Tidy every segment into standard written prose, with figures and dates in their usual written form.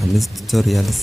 Hanis Tutorials.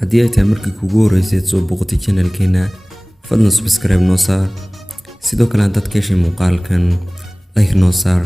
haddii ay tahay markii kugu horeysay soo booqatay channelkeena fadlan subscribe noo saar sidoo kale haddaad ka heshay muuqaalkan like noo saar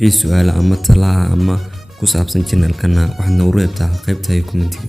wixii su'aalo ama talaha ama ku saabsan channelkana waxaad noogu reebtaa qaybta commentiga.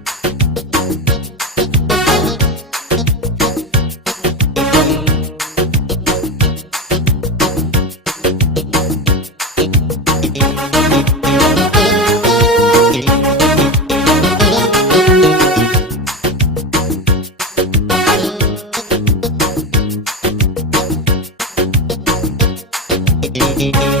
Thank you.